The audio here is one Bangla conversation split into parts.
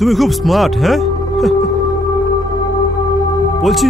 তুমি খুব স্মার্ট। হ্যাঁ, বলছি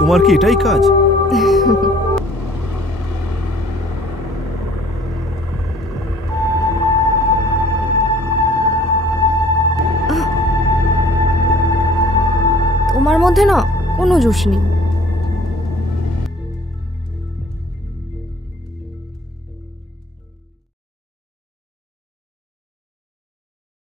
তোমার কি এটাই কাজ? তোমার মধ্যে না কোনো জোশ নেই।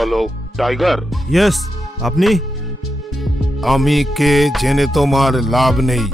Hello tiger. ইয়েস, আপনি? আমি কে জেনে তোমার লাভ নেই।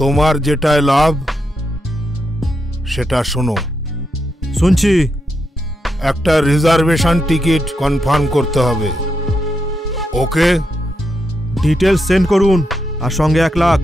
তোমার যেটায় লাভ সেটা শোনো। শুনছি। একটা রিজার্ভেশন টিকিট কনফার্ম করতে হবে। ওকে? ডিটেলস সেন্ড করুন আর সঙ্গে 1 লাখ।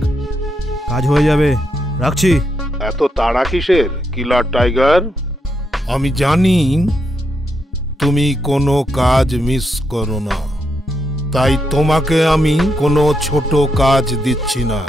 কাজ হয়ে যাবে। রাখছি। এত তাড়া কিসের কিলার টাইগার? আমি জানি তুমি কোনো কাজ মিস করো না, তাই তোমাকে আমি কোনো ছোট কাজ দিচ্ছি না।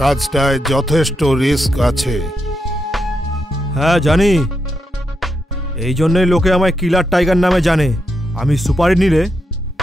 কাজটায় যথেষ্ট রিস্ক আছে। হ্যাঁ জানি, এই জন্যই লোকে আমায় কিলার টাইগার নামে জানে। আমি সুপারি নিলে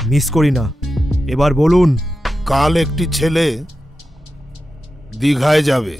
মিস করি না। এবার বলুন। কাল একটি ছেলে দীঘায় যাবে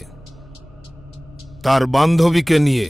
তার বান্ধবীকে নিয়ে।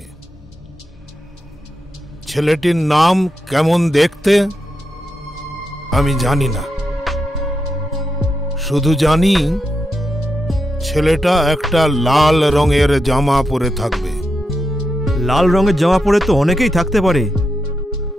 ছেলেটির নাম কেমন দেখতে আমি জানি না, শুধু জানি ছেলেটা একটা লাল রঙের জামা পরে থাকবে। লাল রঙের জামা পরে তো অনেকেই থাকতে পারে,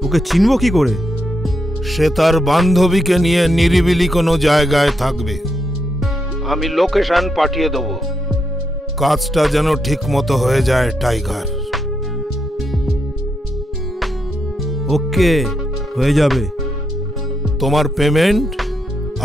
ওকে চিনব কি করে? সে তার বান্ধবীকে নিয়ে নিরিবিলি কোনো জায়গায় থাকবে। আমি লোকেশন পাঠিয়ে দেব। কাজটা যেন ঠিক মতো হয়ে যায় টাইগার। ওকে, হয়ে যাবে। তোমার পেমেন্ট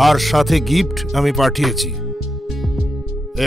আর সাথে গিফট আমি পাঠিয়েছি,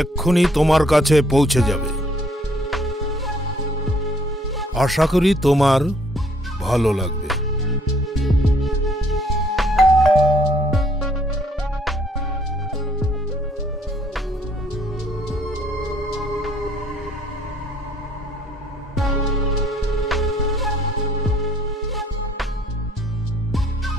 এক্ষুনি তোমার কাছে পৌঁছে যাবে। আশা করি তোমার ভালো লাগবে।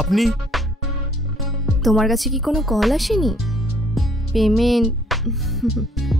আপনি? তোমার কাছে কি কোনো কল আসেনি? পেমেন্ট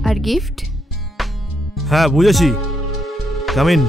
আর গিফট? হ্যাঁ বুঝেছি, কাম ইন।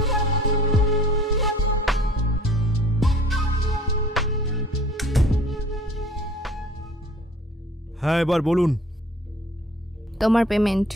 হ্যাঁ এবার বলুন। তোমার পেমেন্ট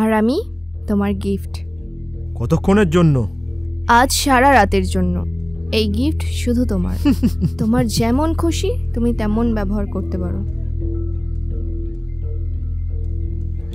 আর আমি তোমার গিফট। কতক্ষণের জন্য? আজ সারা রাতের জন্য। এই গিফট শুধু তোমার। তোমার যেমন খুশি তুমি তেমন ব্যবহার করতে পারো।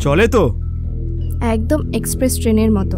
চলে তো? একদম এক্সপ্রেস ট্রেনের মতো।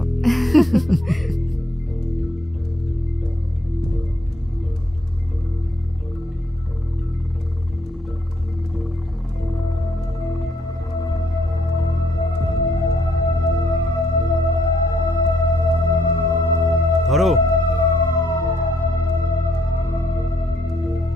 ধরো।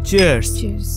চিয়ার্স। চিয়ার্স।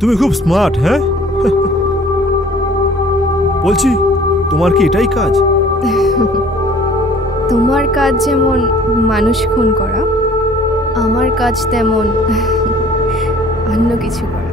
তুমি খুব স্মার্ট। হ্যাঁ, বলছি তোমার কি এটাই কাজ? তোমার কাজ যেমন মানুষ খুন করা, আমার কাজ তেমন অন্য কিছু করা।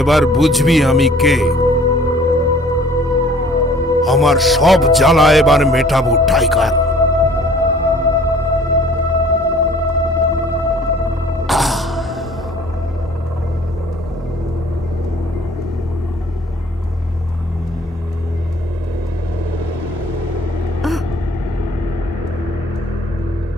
এবার বুঝবি আমি কে। আমার সব জ্বালা এবার মেটাবো টাইগার।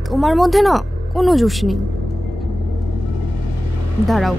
তোমার মধ্যে না কোনো জোশ নেই। দাঁড়াও,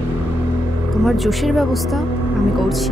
তোমার জোশের ব্যবস্থা আমি করছি।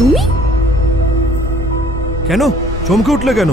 তুমি? কেন চমকে উঠলে কেন?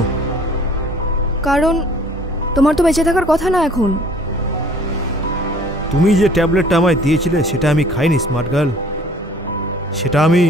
কারণ তোমার তো বেঁচে থাকার কথা না এখন। তুমি যে ট্যাবলেটটা আমায় দিয়েছিলে সেটা আমি খাইনি স্মার্ট গার্ল। সেটা আমি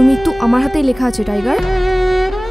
তোর মৃত্যু আমার হাতেই লেখা আছে টাইগার।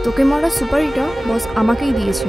তোকে মারা সুপারিটা বস আমাকেই দিয়েছে।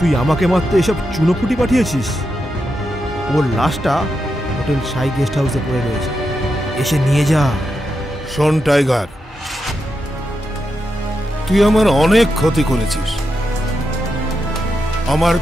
তুই আমাকে মারতে এসব চুনোপুটি পাঠিয়েছিস? ওর লাশটা হোটেল সাই গেস্ট হাউসে পড়ে রয়েছে, এসে নিয়ে যা। শোন টাইগার, তুই আমার অনেক ক্ষতি করেছিস। আমার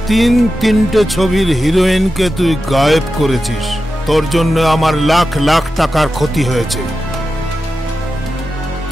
তিনটে ছবির হিরোইনকে তুই গায়েব করেছিস। তোর জন্য আমার লাখ লাখ টাকার ক্ষতি হয়েছে।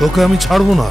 তোকে আমি ছাড়বো না।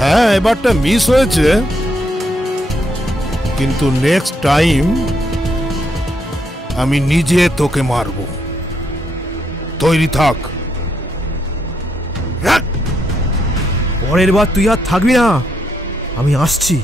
হ্যাঁ, এবারটা মিস হয়েছে, কিন্তু নেক্সট টাইম আমি নিজে তোকে মারব। তৈরি থাক। পরের বার তুই আর থাকবি না, আমি আসছি।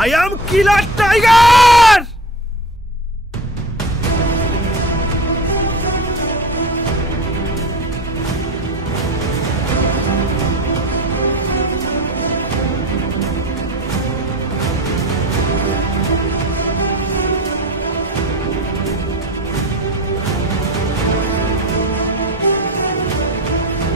I am killer tiger.